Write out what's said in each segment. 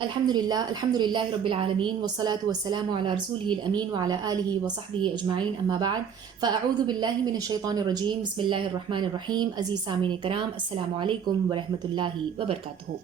الحمد لله رب العالمين والصلاة والسلام على رسوله الأمين وعلى آله وصحبه أجمعين أما بعد فأعوذ بالله من الشيطان الرجيم بسم الله الرحمن الرحيم عزیز سامعین کرام السلام علیکم ورحمۃ اللہ وبرکاتہ۔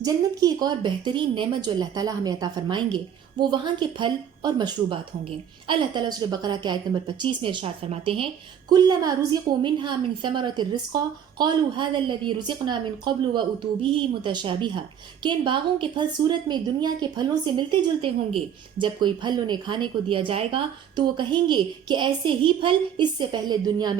جنت کی ایک اور بہترین نعمت جو اللہ تعالیٰ ہمیں عطا فرمائیں گے وہ وہاں کے پھل اور مشروبات ہوں گے۔ اللہ تعالیٰ سورہ بقرہ کے آیت نمبر 25 میں ارشاد فرماتے ہیں کلما رزقوا منها من ثمرة الرزق قالوا هذا الذي رزقنا من قبل واتوا به متشابها کہ ان باغوں کے پھل صورت میں دنیا کے پھلوں سے ملتے جلتے ہوں گے، جب کوئی پھل انہیں کھانے کو دیا جائے گا تو وہ کہیں گے کہ ایسے ہی پھل اس سے پہلے دنیا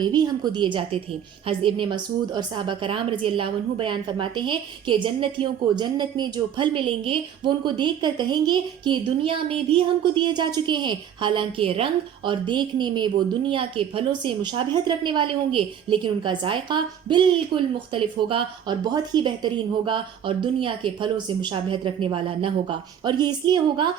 میں بھی ہم کو دیے جاتے تھے۔ حضرت ابن مسعود اور صحابہ کرام رضی اللہ عنہ بیان فرماتے ہیں کہ جنتیوں کو جنت میں جو پھل ملیں گے وہ ان کو دیکھ کر کہیں گے کہ دنیا میں بھی ہم کو دیے جا چکے ہیں، حالانکہ رنگ اور دیکھنے میں وہ دنیا کے پھلوں سے مشابہت رکھنے والے ہوں گے، لیکن ان کا ذائقہ بالکل مختلف ہوگا اور بہت ہی بہترین ہوگا اور دنیا کے پھلوں سے مشابہت رکھنے والا نہ ہوگا۔ اور یہ اس لیے ہوگا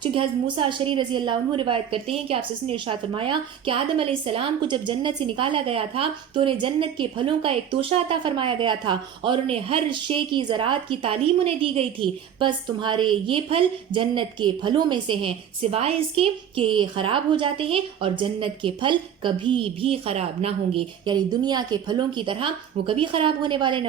چونکہ حضرت موسیٰ اشعری رضی اللہ عنہ روایت کرتے ہیں کہ آپ نے ارشاد فرمایا کہ آدم علیہ السلام کو جب جنت سے نکالا گیا تھا تو انہیں جنت کے پھلوں کا ایک توشہ عطا فرمایا گیا تھا اور انہیں ہر شے کی زراعت کی تعلیم انہیں دی گئی تھی، بس تمہارے یہ پھل جنت کے پھلوں میں سے ہیں، سوائے اس کے کہ یہ خراب ہو جاتے ہیں اور جنت کے پھل کبھی بھی خراب نہ ہوں گے، یعنی دنیا کے پھلوں کی طرح وہ کبھی خراب ہونے والے نہ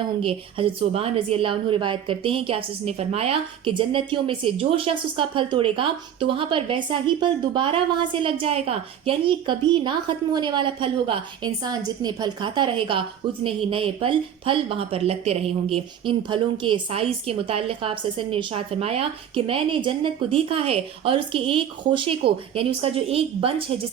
ہوں گے۔ حضرت صوبان رضی اللہ عنہ روایت کرتے ہیں کہ آپ نے فرمایا کہ جنتیوں میں سے جو شخص اس کا پھل توڑے گا تو وہاں پر ویسا ہی پھل دوبارہ وہاں سے لگ جائے گا، یعنی یہ کبھی نہ ختم ہونے والا پھل ہوگا۔ انسان جتنے پھل کھاتا رہے گا اتنے ہی نئے پھل وہاں پر لگتے رہے ہوں گے۔ ان پھلوں کے سائز کے متعلق آپ صلی اللہ علیہ وسلم نے ارشاد فرمایا کہ میں نے جنت کو دیکھا ہے اور اس کے ایک خوشے کو، یعنی اس کا جو ایک بنچ ہے، جس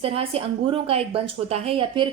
طرح سے انگوروں کا ایک بنچ ہوتا ہے یا پھر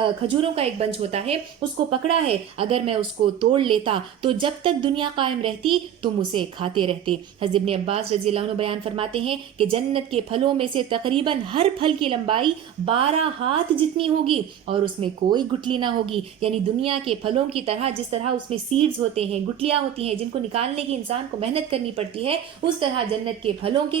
کھجوروں کا ایک بنچ ہوتا ہے، اس کو پکڑا ہے، اگر میں اس کو توڑ لیتا تو جب تک دنیا قائم رہتی تم اسے کھاتے رہتے۔ حضرت ابن عباس رضی اللہ عنہ بیان فرماتے ہیں کہ جنت کے پھلوں میں سے تقریباً ہر پھل کی لمبائی 12 ہاتھ جتنی ہوگی اور اس میں کوئی گٹلی نہ ہوگی، یعنی دنیا کے پھلوں کی طرح جس طرح اس میں سیڈز ہوتے ہیں، گٹلیاں ہوتی ہیں جن کو نکالنے کی انسان کو محنت کرنی پڑتی ہے، اس طرح جنت کے پھلوں کے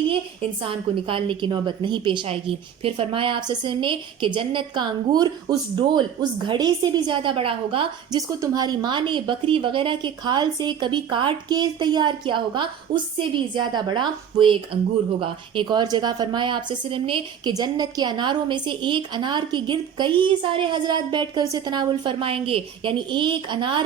لیے انسان کو نکالنے کی نوبت نہیں پیش آئے گی۔ پھر فرمایا آپ صلی اللہ علیہ وسلم نے کہ جنت کا انگور اس ڈول، اس گھڑے سے بھی زیادہ بڑا ہوگا جس کو تمہاری ماں نے بکری وغیرہ کے کھال سے کبھی کاٹ کے تیار کیا ہوگا، اس سے بھی زیادہ بڑا وہ ایک انگور ہوگا۔ ایک اور جگہ فرمایا آپ صلی اللہ علیہ وسلم نے کہ جنت کے اناروں میں سے ایک انار کے گرد کئی سارے حضرات بیٹھ کر اسے تناول فرمائیں گے، یعنی ایک انار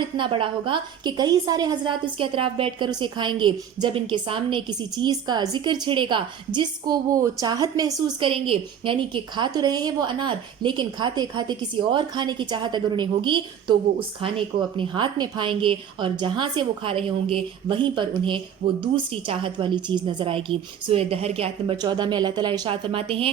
اتنا بڑا ہوگا کہ کئی سارے حضرات اس کے اطراف بیٹھ کر اسے کھائیں گے۔ جب ان کے سامنے کسی چیز کا ذکر چھڑے گا جس کو وہ چاہت محسوس کریں گے، یعنی کہ کھا تو رہے ہیں وہ انار لیکن کھاتے کھاتے کسی اور کھانے کی چاہت اگر انہیں ہوگی تو وہ اس کھانے کو اپنے ہاتھ میں پھائیں گے اور جہاں سے وہ کھا رہے ہوں گے وہیں پر انہیں وہ دوسری چاہت والی چیز نظر آئے گی۔ سورہ دہر کے آیت نمبر 14 میں اللہ تعالیٰ ارشاد فرماتے ہیں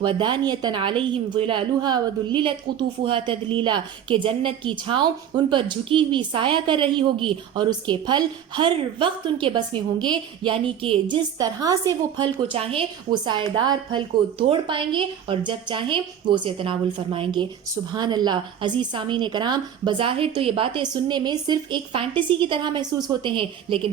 وَدَانِيَةً عَلَيْهِمْ ظِلَالُهَا وَذُلِّلَتْ قُطُوفُهَا تَذْلِيلًا کہ جنت کی چھاؤں ان پر جھکی ہوئی سایہ کر رہی ہوگی اور اس کے پھل ہر وقت ان کے بس میں ہوں گے، یعنی کہ جس طرح سے وہ پھل کو چاہیں وہ سایہ دار پھل کو توڑ پائیں گے اور جب چاہیں وہ اسے تناول فرمائیں گے۔ سبحان اللہ۔ عزیز سامعین کرام، بظاہر تو یہ باتیں سننے میں صرف ایک فینٹیسی کی طرح محسوس ہوتے ہیں، لیکن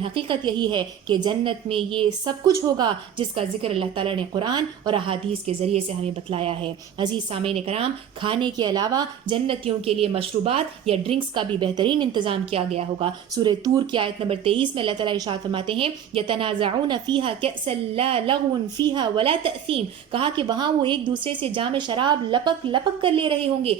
حقیقت یہی ہے کہ جنت میں یہ سب کچھ ہوگا جس کا ذکر اللہ تعالیٰ نے قرآن اور احادیث کے ذریعے سے ہمیں بتلایا ہے۔ عزیز سامعین کرام، کھانے کے علاوہ جنتیوں کے لیے مشروبات یا ڈرنکس کا بھی بہترین انتظام کیا گیا ہوگا۔ سورہ طور کی آیت نمبر 23 میں اللہ تعالیٰ ارشاد فرماتے ہیں یتنازعون فیہا کأسا لا لغو فیہا ولا تأثیم کہا کہ وہاں وہ ایک دوسرے سے جام شراب لپک لپک کر لے رہے ہوں گے،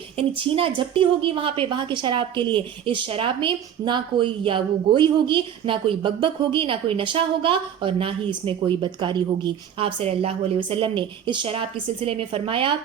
یعنی چھینا جھپٹی ہوگی وہاں پہ وہاں کے شراب کے لیے۔ اس شراب میں نہ کوئی یا وہ گوئی ہوگی، نہ کوئی بکبک ہوگی، نہ کوئی نشہ ہوگا اور نہ ہی اس میں کوئی بدکاری ہوگی۔ آپ صلی اللہ علیہ وسلم نے اس شراب کے سلسلے میں فرمایا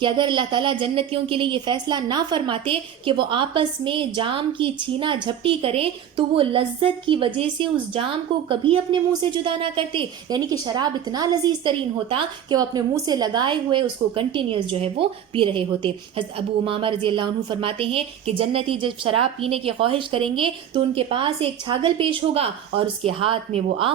کہ اگر اللہ تعالیٰ جنتیوں کے لیے یہ فیصلہ نہ فرماتے کہ وہ آپس میں جام کی چھینا جھپٹی کریں تو وہ لذت کی وجہ سے اس جام کو کبھی اپنے منہ سے جدا نہ کرتے، یعنی کہ شراب اتنا لذیذ ترین ہوتا کہ وہ اپنے منہ سے لگائے ہوئے اس کو کنٹینیوس جو ہے وہ پی رہے ہوتے۔ حضرت ابو امامہ رضی اللہ عنہ فرماتے ہیں کہ جنتی جب شراب پینے کی خواہش کریں گے تو ان کے پاس ایک چھاگل پیش ہوگا اور اس کے ہاتھ میں وہ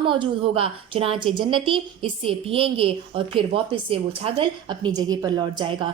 موجود ہوگا، چنانچہ جنتی اس سے پیئیں گے اور پھر واپس سے وہ چھاگل اپنی جگہ پر لوٹ جائے گا۔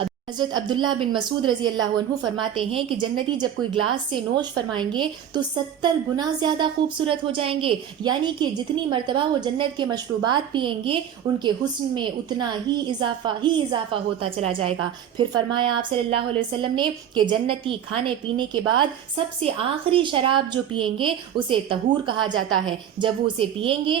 حضرت عبداللہ بن مسعود رضی اللہ عنہ فرماتے ہیں کہ جنتی جب کوئی گلاس سے نوش فرمائیں گے تو 70 گنا زیادہ خوبصورت ہو جائیں گے، یعنی کہ جتنی مرتبہ وہ جنت کے مشروبات پئیں گے ان کے حسن میں اتنا ہی اضافہ ہوتا چلا جائے گا۔ پھر فرمایا آپ صلی اللہ علیہ وسلم نے کہ جنتی کھانے پینے کے بعد سب سے آخری شراب جو پئیں گے اسے طہور کہا جاتا ہے۔ جب وہ اسے پئیں گے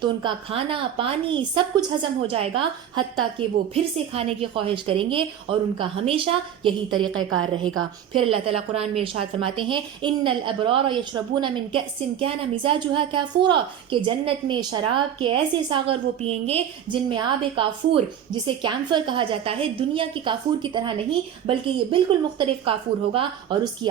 تو ان کا کھانا پانی سب کچھ ہضم ہو جائے گا، حتیٰ کہ وہ پھر سے کھانے کی خواہش کریں گے اور ان کا ہمیشہ یہی طریقہ کار رہے گا۔ پھر اللہ تعالیٰ قرآن میں ارشاد فرماتے ہیں ان الابرار یشربون من کأس کان مزاجها کافورا، کہ جنت میں شراب کے ایسے ساغر وہ پئیں گے جن میں آب کافور، جسے کیمفر کہا جاتا ہے، دنیا کی کافور کی طرح نہیں بلکہ یہ بالکل مختلف کافور ہوگا اور اس کی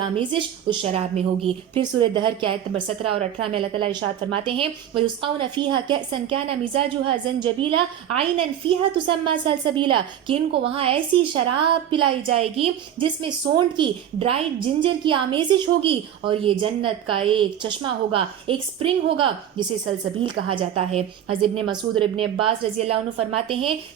آمیزش اس شراب میں ہوگی۔ پھر سورہ دہر کی آیت نمبر 17 اور 18 میں اللہ تعالیٰ ارشاد فرماتے ہیں وَيُسْقَوْنَ فِيهَا كَأْسًا كَانَ مِزَاجُهَا زَنْجَبِيلًا عَيْنًا فِيهَا تُسَمَّى سَلْسَبِيلًا، کہ ان کو وہاں ایسی شراب پلائی جائے گی جس میں سونڈ کی، ڈرائیڈ جنجر کی آمیزش ہوگی، اور یہ جنت کا ایک چشمہ ہوگا، ایک سپرنگ ہوگا جسے سلسبیل کہا جاتا ہے۔ حضرت ابن مسعود اور ابن عباس رضی اللہ عنہ فرماتے ہیں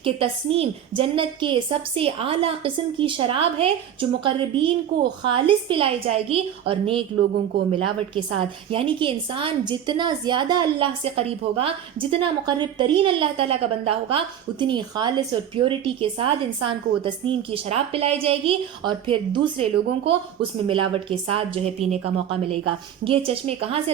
کہ تسنیم جنت کے سب سے اعلیٰ قسم کی شراب ہے جو مقربین کو خالص پلائی جائے گی اور نیک لوگوں کو ملاوٹ کے ساتھ، یعنی کہ انسان جتنا زیادہ اللہ سے قریب ہوگا، جتنا مقرب ترین اللہ تعالیٰ کا بندہ ہوگا، اتنی خالص اور پیورٹی کے ساتھ انسان کو وہ تسنیم کی شراب پلائی جائے گی اور پھر دوسرے لوگوں کو اس میں ملاوٹ کے ساتھ جو ہے پینے کا موقع ملے گا۔ یہ چشمے کہاں سے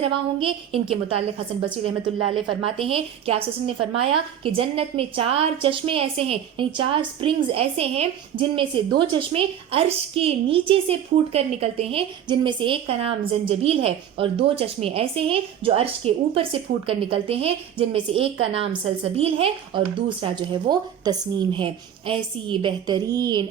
رواں ہوں گے؟ ان کے متعلق حسن بصری رحمۃ اللہ علیہ فرماتے ہیں کہ آپ نے فرمایا کہ جنت میں 4 چشمے ایسے ہیں، یعنی 4 سپرنگز ایسے ہیں جن میں سے 2 چشمے عرش کے نیچے سے پھوٹ کر نکلتے ہیں، جن میں سے ایک کا نام زنجبیل ہے، اور 2 چشمے ایسے ہیں جو عرش کے اوپر سے پھوٹ کر نکلتے ہیں، جن میں سے ایک کا نام سلسبیل ہے اور دوسرا جو ہے وہ تسنیم ہے۔ ایسی بہترین،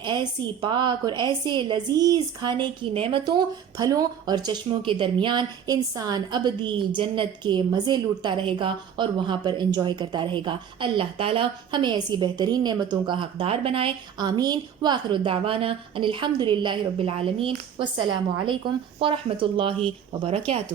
ایسی پاک اور ایسے لذیذ کھانے کی نعمتوں، پھلوں اور چشموں کے درمیان انسان ابدی جنت کے مزے لوٹتا رہے گا اور وہاں پر انجوائے کرتا رہے گا۔ اللہ تعالیٰ ہمیں ایسی بہترین نعمتوں کا حقدار بنائے، آمین۔ وآخر الدعوانا ان الحمد للہ رب العالمین، والسلام علیکم ورحمۃ اللہ وبرکاتہ۔